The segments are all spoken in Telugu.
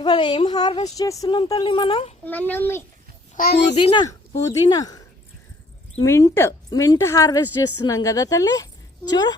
ఇవాళ ఏం హార్వెస్ట్ చేస్తున్నాం తల్లి మనం? పుదీనా మింట్ హార్వెస్ట్ చేస్తున్నాం కదా తల్లి. చూడు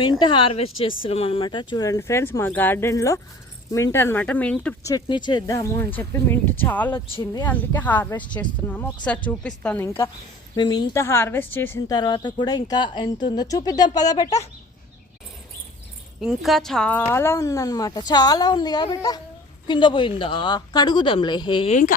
మింట్ హార్వెస్ట్ చేస్తున్నాం అనమాట. చూడండి ఫ్రెండ్స్, మా గార్డెన్లో మింట్ అనమాట. మింట్ చట్నీ చేద్దాము అని చెప్పి మింట్ చాలా వచ్చింది, అందుకే హార్వెస్ట్ చేస్తున్నాము. ఒకసారి చూపిస్తాను. ఇంకా మేము ఇంత హార్వెస్ట్ చేసిన తర్వాత కూడా ఇంకా ఎంత ఉందో చూపిద్దాం పద బెట్ట. ఇంకా చాలా ఉందన్నమాట, చాలా ఉంది కదా బెట్ట. కింద పోయిందా? కడుగుదాంలే. ఇంకా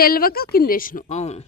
తెలియక కింద వేసినావు. అవును,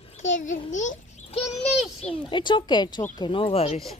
it's okay no worries.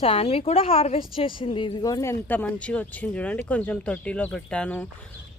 Shanvi కూడా హార్వెస్ట్ చేసింది. ఇదిగోండి ఎంత మంచిగా వచ్చింది చూడండి. కొంచెం తొట్టిలో పెట్టాను,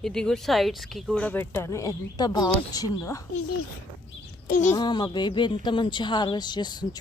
ఇది కూడా సైడ్స్కి కూడా పెట్టాను. ఎంత బాగా వచ్చిందో. మా బేబీ ఎంత మంచి హార్వెస్ట్ చేస్తుంది.